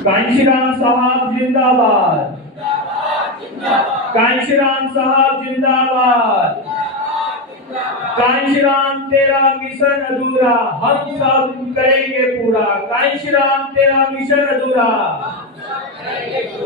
कांशीराम साहब जिंदाबाद, कांशीराम साहब जिंदाबाद। कांशीराम तेरा मिशन अधूरा हम सब करेंगे पूरा। कांशीराम तेरा मिशन अधूरा।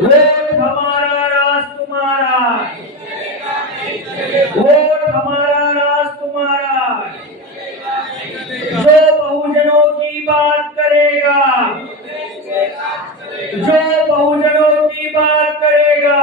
वोट हमारा राज तुम्हारा, वोट हमारा राज तुम्हारा। जो बहुजनों की बात करेगा, जो बहुजनों की बात करेगा।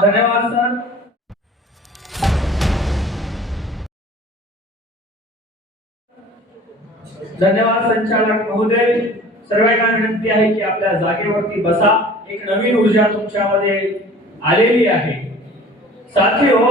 धन्यवाद सर। धन्यवाद संचालक महोदय। सर्वांना विनंती आहे की आपल्या जागेवरती बसा। एक नवीन ऊर्जा तुमच्यामध्ये आलेली आहे। साथियो,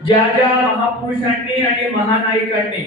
ज्या ज्या महापुरुषांनी आणि महानायकांनी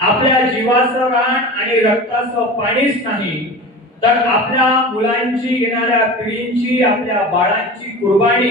आपल्या जीवाचं रान आणि रक्ताचं पाणीच नाही तर आपल्या मुलांची, येणाऱ्या पिढींची, आपल्या बाळांची कुर्बानी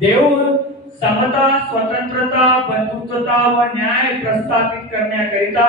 देऊन समता, स्वतंत्रता, बंधुत्वता व न्याय प्रस्थापित करण्याकरिता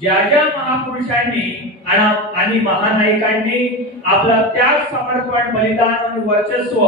ज्या ज्या महापुरुषांनी आणि महानायकांनी आपला त्याग, समर्पण, बलिदान आणि वर्चस्व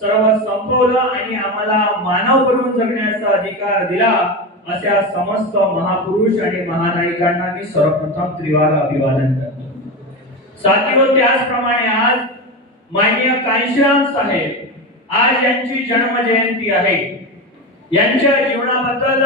सर्व संपवलं आणि आम्हाला मानव बनून जगण्याचा अधिकार दिला, अशा समस्त महापुरुष आणि महानायकांना मी सर्वप्रथम त्रिवार अभिवादन करतो। साथियो, त्याचप्रमाणे आज माननीय कांशीराम साहेब, आज यांची जन्म जयंती आहे। यांच्या जीवनाबद्दल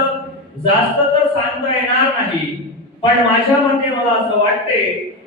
जास्त तर सांगता येणार नाही, पण माझ्या मते मला असं वाटते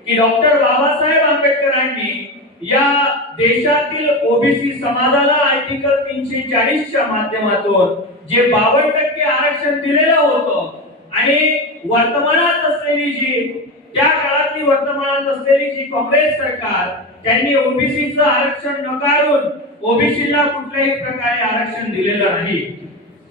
की डॉक्टर बाबासाहेब आंबेडकरांनी या देशातील ओबीसी समाजाला आर्टिकल 340 च्या माध्यमातून जे 52% आरक्षण दिलेलं होतं आणि वर्तमानात असलेली जी, त्या काळातली वर्तमानात असलेली जी काँग्रेस सरकार, त्यांनी ओबीसीचं आरक्षण नकारून ओबीसीला कुठल्याही प्रकारे आरक्षण दिलेलं नाही।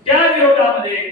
त्या विरोधामध्ये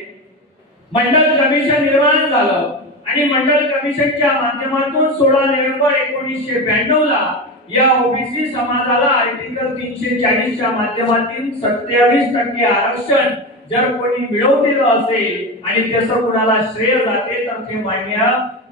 मंडल कमिशन निर्माण झालं आणि मंडल कमिशनच्या माध्यमातून 16 नोव्हेंबर 1992 ला या ओबीसी समाजाला आर्टिकल 340 च्या माध्यमातून 27% आरक्षण जर कोणी मिळवलेलं असेल आणि त्याचं कुणाला श्रेय जाते तर ते माननीय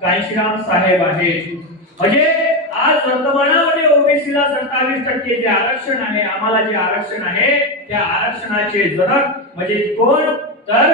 कांशीराम साहेब आहेत। म्हणजे आज वर्तमानामध्ये ओबीसीला 27% जे आरक्षण आहे, आम्हाला जे आरक्षण आहे, त्या आरक्षणाचे जनक म्हणजे कोण तर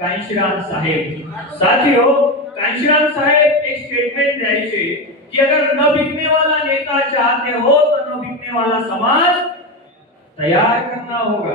कांशीराम साहेब। साथियों, कांशीराम साहेब एक स्टेटमेंट द्यायचे कि अगर न बिकने वाला नेता चाहते हो तो न बिकने वाला समाज तैयार करना होगा।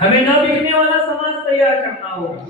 हमें न बिकने वाला समाज तैयार करना होगा।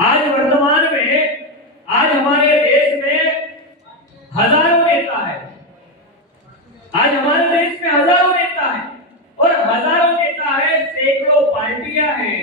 आज वर्तमान में, आज हमारे देश में हजारों नेता है, आज हमारे देश में हजारों नेता है और हजारों नेता है, सैकड़ों पार्टियां हैं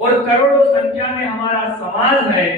और करोड़ों संख्या में हमारा समाज है,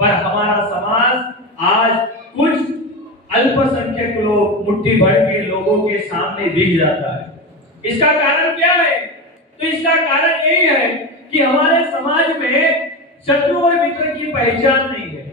पर हमारा समाज आज कुछ अल्पसंख्यक लोग, मुट्ठी भर के लोगों के सामने दिख जाता है। इसका कारण क्या है? तो इसका कारण यही है कि हमारे समाज में शत्रु और मित्र की पहचान नहीं है।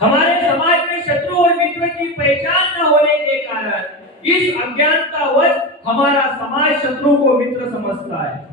हमारे समाज में शत्रु और मित्र की पहचान न होने के कारण इस अज्ञानतावश हमारा समाज शत्रु को मित्र समझता है।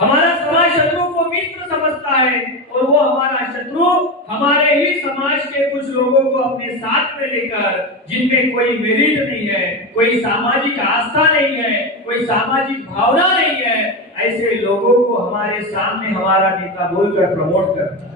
हमारा समाज शत्रु को मित्र समझता है और वो हमारा शत्रु हमारे ही समाज के कुछ लोगों को अपने साथ में लेकर, जिनमें कोई मेरिट नहीं है, कोई सामाजिक आस्था नहीं है, कोई सामाजिक भावना नहीं है, ऐसे लोगों को हमारे सामने हमारा नेता बोलकर प्रमोट करता है।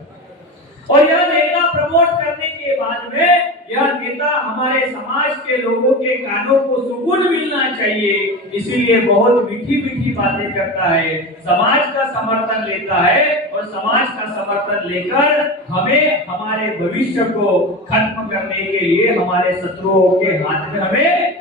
और यह नेता प्रमोट करने के बाद में यह नेता हमारे समाज के लोगों के कानों को सुकून मिलना चाहिए, इसीलिए बहुत मीठी मीठी बातें करता है, समाज का समर्थन लेता है और समाज का समर्थन लेकर हमें हमारे भविष्य को खत्म करने के लिए हमारे शत्रुओं के हाथ में हमें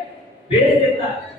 भेज देता है।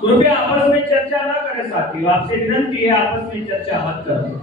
कृपया आपस में चर्चा ना करें साथियों, आपसे विनती है आपस में चर्चा मत करो।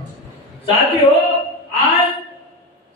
साथियों, आज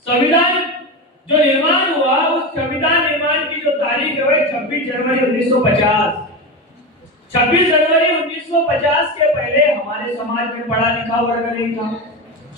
संविधान जो निर्माण हुआ, उस संविधान निर्माण की जो तारीख है 26 जनवरी 1950। 26 जनवरी 1950 के पहले हमारे समाज में पढ़ा लिखा वर्ग नहीं था।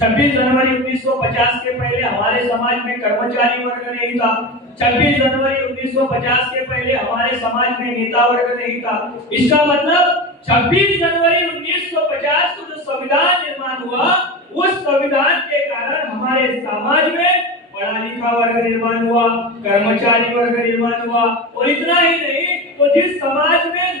26 जनवरी 1950 के पहले हमारे समाज में कर्मचारी वर्ग नहीं था। 26 जनवरी 1950 के पहले हमारे समाज में नेता वर्ग नहीं था। इसका मतलब 26 जनवरी 1950 को जो संविधान निर्माण हुआ, उस संविधान के कारण हमारे समाज में पढ़ा लिखा वर्ग निर्माण हुआ, कर्मचारी वर्ग निर्माण हुआ, और इतना ही नहीं तो जिस समाज में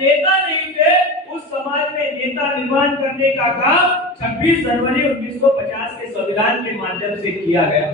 नेता नहीं थे उस समाज में नेता निर्माण करने का काम 26 जनवरी 1950 के संविधान के माध्यम से किया गया।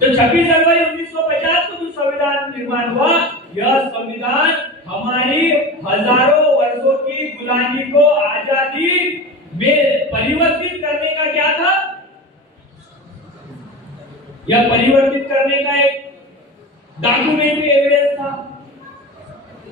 तो 26 जनवरी 1950 को जो संविधान निर्माण हुआ, यह संविधान हमारी हजारों वर्षों की गुलामी को आजादी में परिवर्तित करने का क्या था? यह परिवर्तित करने का एक डॉक्यूमेंट्री एविडेंस था।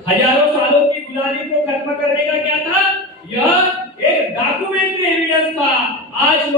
हजारों सालों की गुलामी को खत्म करने का क्या था? यह एक डॉक्यूमेंट्री एविडेंस था। आज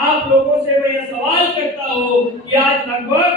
आप लोगों से मैं यह सवाल करता हूं कि आज लगभग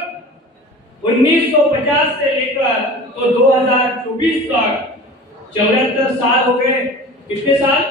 1950 से लेकर तो 2024 तक 74 साल हो गए। कितने साल?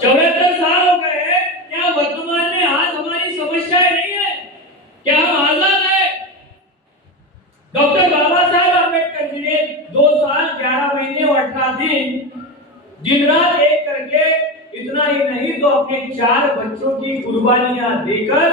74 साल हो गए। क्या वर्तमान में आज हमारी समस्याएं नहीं है? क्या हम आजाद है? डॉक्टर बाबा साहब अम्बेडकर जी ने 2 साल 11 महीने और 18 दिन रात एक करके, इतना ही नहीं तो अपने 4 बच्चों की कुर्बानियां देकर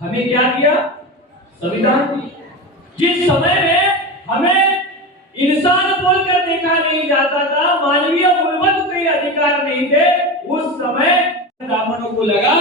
हमें क्या दिया? संविधान दिया। जिस समय में हमें इंसान बोलकर देखा नहीं जाता था, मानवीय मूलभूत कोई अधिकार नहीं थे, उस समय ब्राह्मणों को लगा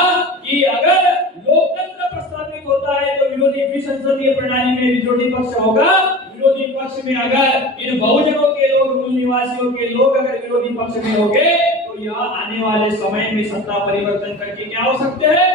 कि अगर लोकतंत्र प्रस्तावित होता है तो विरोधी संसदीय प्रणाली में विरोधी पक्ष होगा। विरोधी पक्ष में अगर इन बहुजनों के लोग, मूल निवासियों के लोग अगर विरोधी पक्ष में होंगे तो यह आने वाले समय में सत्ता परिवर्तन करके क्या हो सकते हैं?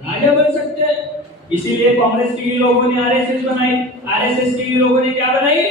राजा बन सकते हैं। इसीलिए कांग्रेस के लोगों ने आरएसएस बनाई, आरएसएस के लोगों ने क्या बनाई?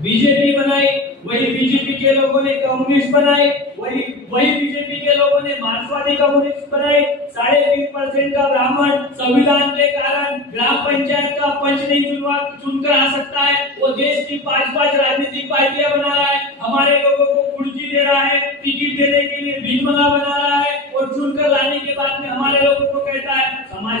बीजेपी बनाई, वही बीजेपी के लोगों ने कम्युनिस्ट बनाए, वही बीजेपी के लोगों ने मार्क्सवादी कम्युनिस्ट बनाए। 3.5% का ब्राह्मण संविधान के कारण ग्राम पंचायत का पंच नहीं चुनकर आ सकता है, वो देश की 5-5 राजनीतिक पार्टियां बना रहा है, हमारे लोगों को कुर्सी दे रहा है, टिकट देने के लिए भीमला बना रहा है, और चुनकर लाने के बाद में हमारे लोगों को कहता है समाज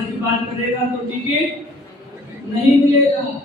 की बात करेगा तो टिकट नहीं मिलेगा,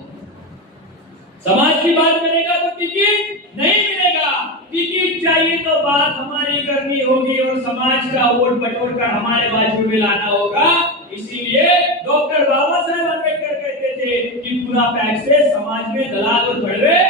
समाज की बात करेगा तो टिकट नहीं मिलेगा। टिकट चाहिए तो बात हमारी करनी होगी और समाज का वोट बटोर कर हमारे बाजू में लाना होगा। इसीलिए डॉक्टर बाबा साहेब अम्बेडकर कहते थे कि पूरा पैक से समाज में दलाल और भड़वे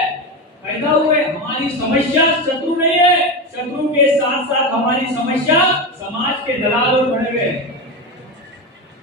पैदा हुए। हमारी समस्या शत्रु नहीं है, शत्रु के साथ साथ हमारी समस्या समाज के दलाल और भड़वे।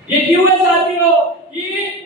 ये क्यों है साथियों? कि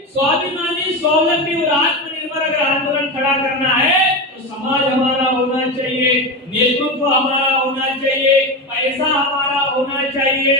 स्वाभिमानी, स्वावलंबी और आत्मनिर्भर अगर आंदोलन खड़ा करना है तो समाज हमारा होना चाहिए, नेतृत्व हमारा होना चाहिए, पैसा हमारा होना चाहिए।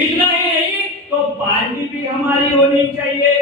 इतना ही नहीं तो पार्टी भी हमारी होनी चाहिए।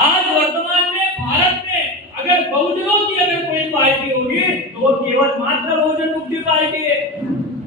आज वर्तमान में भारत में अगर बहुजनों की अगर कोई पार्टी होगी तो वो केवल मात्र बहुजन मुक्ति पार्टी है।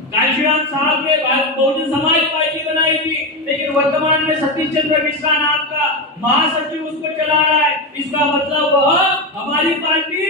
कांशीराम साहब ने बहुजन समाज पार्टी बनाई थी, लेकिन वर्तमान में सतीश चंद्र मिश्रा नाम का महासचिव उसको चला रहा है। इसका मतलब वह हमारी पार्टी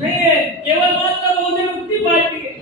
नहीं है, केवल मात्र बहुजन मुक्ति पार्टी है।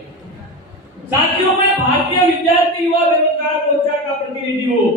साथियों, मैं भारतीय विद्यार्थी युवा बेरोजगार मोर्चा का प्रतिनिधि हूँ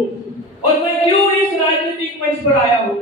और मैं क्यों इस राजनीतिक मंच पर आया हूँ?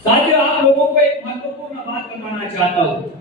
साथियों, आप लोगों को एक महत्वपूर्ण बात बताना चाहता हूँ।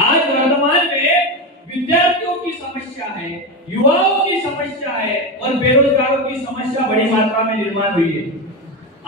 आज वर्तमान में विद्यार्थियों की समस्या है, युवाओं की समस्या है और बेरोजगारों की समस्या बड़ी मात्रा में निर्माण हुई है।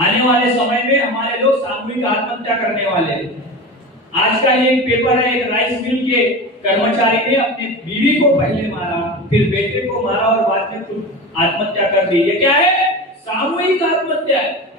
आने वाले समय में हमारे लोग सामूहिक आत्महत्या करने वाले हैं। आज का ये एक पेपर है, एक राइस मिल के कर्मचारी ने अपनी बीवी को पहले मारा, फिर बेटे को मारा और बाद में खुद आत्महत्या कर दी। ये क्या है? सामूहिक आत्महत्या है।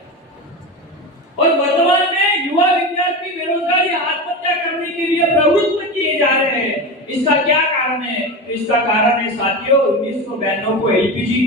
और वर्तमान में युवा विद्यार्थी बेरोजगारी आत्महत्या करने के लिए प्रवृत्त किए जा रहे हैं। इसका क्या कारण है? इसका कारण है साथियों 1992 को एलपीजी,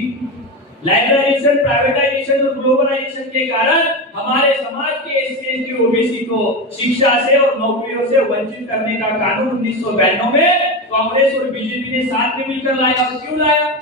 लाइब्रेराइजेशन, प्राइवेटाइजेशन और ग्लोबलाइजेशन के कारण हमारे समाज के एससी, ओबीसी को शिक्षा से और नौकरियों से वंचित करने का कानून 1992 में कांग्रेस और बीजेपी ने साथ में मिलकर लाया। और क्यों लाया?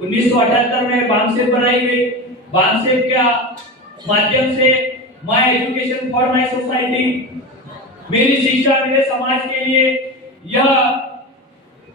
1978 में बांग्सेप बनाई गई। बांग्सेप के माध्यम से my education for my society, मेरी शिक्षा मेरे समाज के लिए, यह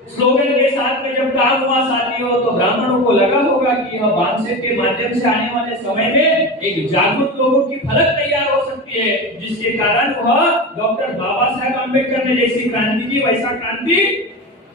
स्लोगन के साथ में जब काम हुआ साथियों, तो ब्राह्मणों को लगा होगा कि यह बांग्सेप के माध्यम से आने वाले समय में एक जागरूक लोगों की फलक तैयार हो सकती है, जिसके कारण वह डॉक्टर बाबा साहेब अम्बेडकर ने जैसी क्रांति की वैसा क्रांति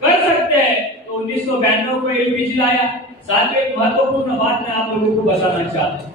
कर सकते हैं। तो 1992 को एलपीजी लाया। साथ में एक महत्वपूर्ण बात मैं आप लोगों को बताना चाहता हूँ।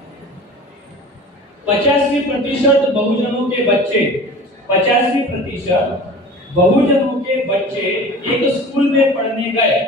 85% बहुजनों के बच्चे 85% बहुजनों के बच्चे एक स्कूल में पढ़ने गए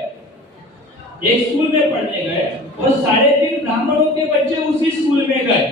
और 3.5 ब्राह्मणों के बच्चे उसी स्कूल में गए।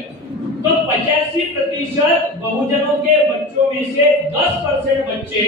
तो 85% बहुजनों के बच्चों में से 10% बच्चे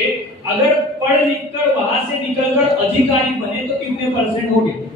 अगर पढ़ लिख कर वहां से निकलकर अधिकारी बने तो कितने परसेंट हो गए?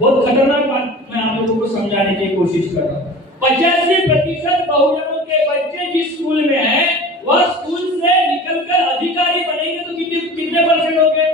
बहुत खतरनाक बात मैं आप लोगों को समझाने की कोशिश कर रहा हूँ। 85% बहुजनों के बच्चे जिस स्कूल में हैं, वह स्कूल से निकलकर अधिकारी बनेंगे तो कितने परसेंट हो गए?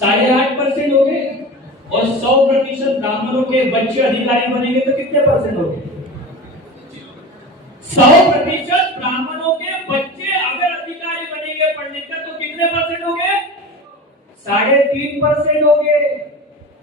8.5% हो गए। और 100% ब्राह्मणों के बच्चे अधिकारी बनेंगे तो कितने परसेंट हो गए? 100% ब्राह्मणों के बच्चे अगर अधिकारी बनेंगे पढ़ने का तो कितने परसेंट हो गए? 3.5% हो गए।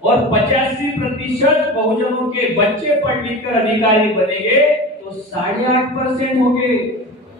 और 85% बहुजनों के बच्चे पढ़ लिख कर अधिकारी बनेंगे तो 8.5% हो गए।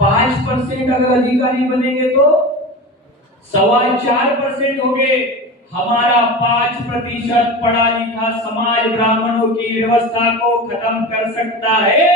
5% अगर अधिकारी बनेंगे तो 4.25% हो गए। हमारा 5% पढ़ा लिखा समाज ब्राह्मणों की व्यवस्था को खत्म कर सकता है।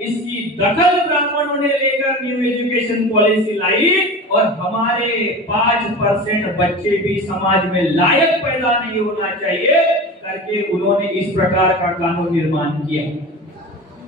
इसकी दखल ब्राह्मणों ने लेकर न्यू एजुकेशन पॉलिसी लाई और हमारे 5% बच्चे भी समाज में लायक पैदा नहीं होना चाहिए करके उन्होंने इस प्रकार का कानून निर्माण किया।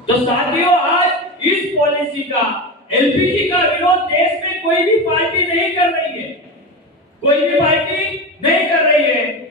तो साथियों, आज इस पॉलिसी का, एलपीजी का विरोध देश में कोई भी पार्टी नहीं कर रही है।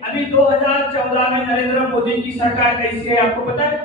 अभी 2014 में नरेंद्र मोदी की सरकार कैसी है आपको पता है?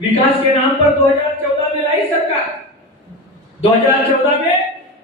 विकास के नाम पर 2014 में लाई सरकार। 2014 में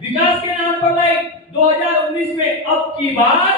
विकास के नाम पर लाई। 2019 में अब की बार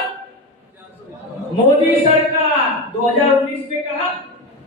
मोदी सरकार 2019 में कहा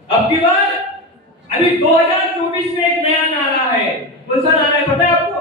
अब की बार। अभी 2024 में एक नया नारा है। कौन सा नारा है पता है आपको?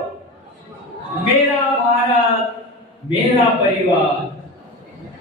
मेरा भारत मेरा परिवार।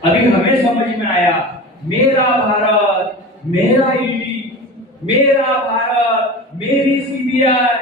अभी हमें समझ में आया, मेरा भारत मेरा ईडी, मेरा भारत मेरी सीबीआई,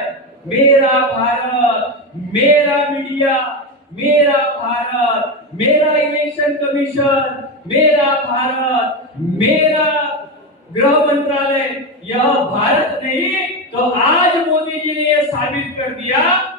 मेरा भारत मेरा मीडिया, मेरा भारत मेरा इलेक्शन कमीशन, मेरा भारत मेरा गृह मंत्रालय। यह भारत नहीं तो आज मोदी जी ने यह साबित कर दिया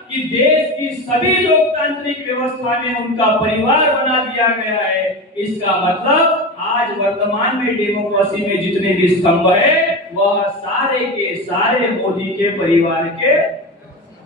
कि देश की सभी लोकतांत्रिक व्यवस्था में उनका परिवार बना दिया गया है। इसका मतलब आज वर्तमान में डेमोक्रेसी में जितने भी स्तंभ है वह सारे के सारे मोदी के परिवार के।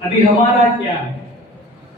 अभी हमारा क्या है?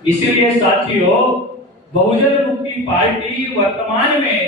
इसीलिए साथियों, बहुजन मुक्ति पार्टी वर्तमान में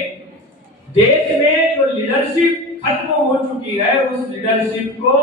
देश में जो लीडरशिप खत्म हो चुकी है उस लीडरशिप को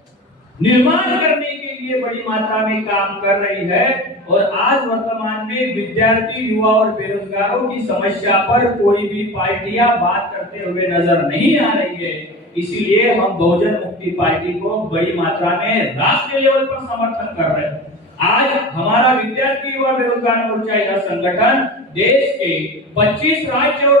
निर्माण करने के लिए बड़ी मात्रा में काम कर रही है। और आज वर्तमान में विद्यार्थी, युवा और बेरोजगारों की समस्या पर कोई भी पार्टियां बात करते हुए नजर नहीं आ रही है। इसीलिए हम बहुजन मुक्ति पार्टी को बड़ी मात्रा में राष्ट्रीय लेवल पर समर्थन कर रहे हैं। आज हमारा विद्यार्थी, युवा, बेरोजगार मोर्चा यह संगठन देश के 25 राज्य और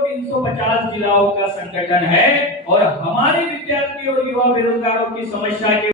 350 जिलाओं का संगठन है और हमारे विद्यार्थी और युवा बेरोजगारों की समस्या के